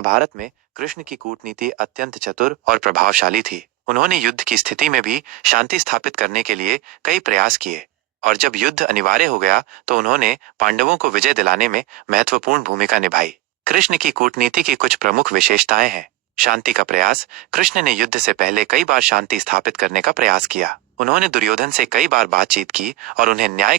भारत में कृष्ण की कूटनीति अत्यंत चतुर और प्रभावशाली थी। उन्होंने युद्ध की स्थिति में भी शांति स्थापित करने के लिए कई प्रयास किए और जब युद्ध अनिवार्य हो गया तो उन्होंने पांडवों को विजय दिलाने में महत्वपूर्ण भूमिका निभाई। कृष्ण की कूटनीति की कुछ प्रमुख विशेषताएं हैं। शांति का प्रयास। कृष्ण ने युद्ध से पहले कई बार शांति स्थापित करने का प्रयास किया। उन्होंने दुर्योधन से कई बार बातचीत की और उन्हें न्याय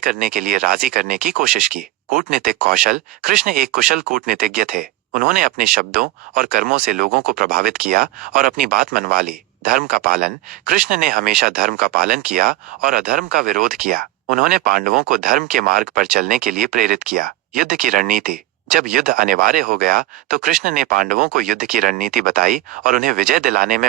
करने के लिए राजी करने की कोशिश की। कूटनीतिक कौशल। कृष्ण एक कुशल कूटनीतिज्ञ थे। उन्होंने अपने शब्दों और कर्मों से लोगों को प्रभावित किया और अपनी बात मनवा ली। धर्म का पालन। कृष्ण ने हमेशा धर्म का पालन किया और अधर्म का विरोध किया। उन्होंने पांडवों को धर्म के मार्ग पर चलने के लिए प्रेरित किया। युद्ध की रणनीति। जब युद्ध अनिवार्य हो गया तो कृष्ण ने पांडवों को युद्ध की रणनीति बताई और उन्हें विजय दिलाने में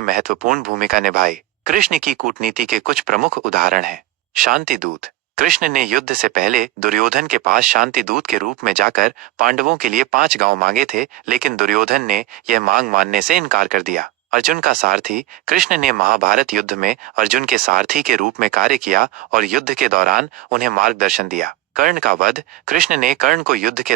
महत्वपूर्ण भूमिका निभाई। कृष्ण की कूटनीति के कुछ प्रमुख उदाहरण हैं। शांति दूत। कृष्ण ने युद्ध से पहले दुर्योधन के पास शांति दूत के रूप में जाकर पांडवों के लिए 5 गांव मांगे थे, लेकिन दुर्योधन ने यह मांग मानने से इनकार कर दिया। अर्जुन का सारथी। कृष्ण ने महाभारत युद्ध में अर्जुन के सारथी के रूप में कार्य किया और युद्ध के दौरान उन्हें मार्गदर्शन दिया। कर्ण का वध। कृष्ण ने कर्ण को युद्ध के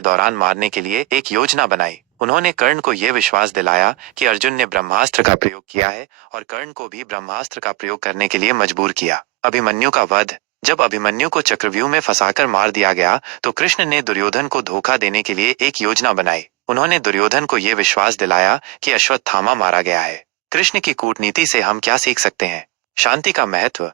दौरान मारने के लिए एक योजना बनाई। उन्होंने कर्ण को यह विश्वास दिलाया कि अर्जुन ने ब्रह्मास्त्र का प्रयोग किया है और कर्ण को भी ब्रह्मास्त्र का प्रयोग करने के लिए मजबूर किया। अभिमन्यु का वध। जब अभिमन्यु को चक्रव्यूह में फंसाकर मार दिया गया तो कृष्ण ने दुर्योधन को धोखा देने के लिए एक योजना बनाई। उन्होंने दुर्योधन को यह विश्वास दिलाया कि अश्वत्थामा मारा गया है। कृष्ण की कूटनीति से हम क्या सीख सकते हैं? शांति का महत्व।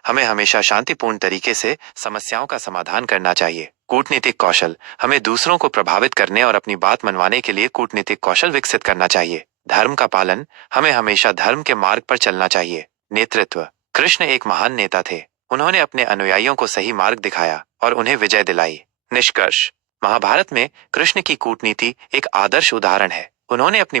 हमें हमेशा शांतिपूर्ण तरीके से समस्याओं का समाधान करना चाहिए। कूटनीतिक कौशल। हमें दूसरों को प्रभावित करने और अपनी बात मनवाने के लिए कूटनीतिक कौशल विकसित करना चाहिए। धर्म का पालन। हमें हमेशा धर्म के मार्ग पर चलना चाहिए। नेतृत्व। कृष्ण एक महान नेता थे। उन्होंने अपने अनुयायियों को सही मार्ग दिखाया और उन्हें विजय दिलाई। निष्कर्ष। महाभारत में कृष्ण की कूटनीति एक आदर्श उदाहरण है। उन्होंने अपनी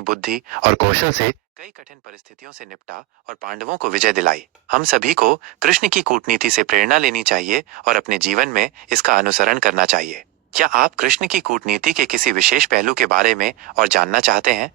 बुद्धि और कौशल से कई कठिन परिस्थितियों से निपटा और पांडवों को विजय दिलाई। हम सभी को कृष्ण की कूटनीति से प्रेरणा लेनी चाहिए और अपने जीवन में इसका अनुसरण करना चाहिए। क्या आप कृष्ण की कूटनीति के किसी विशेष पहलू के बारे में और जानना चाहते हैं?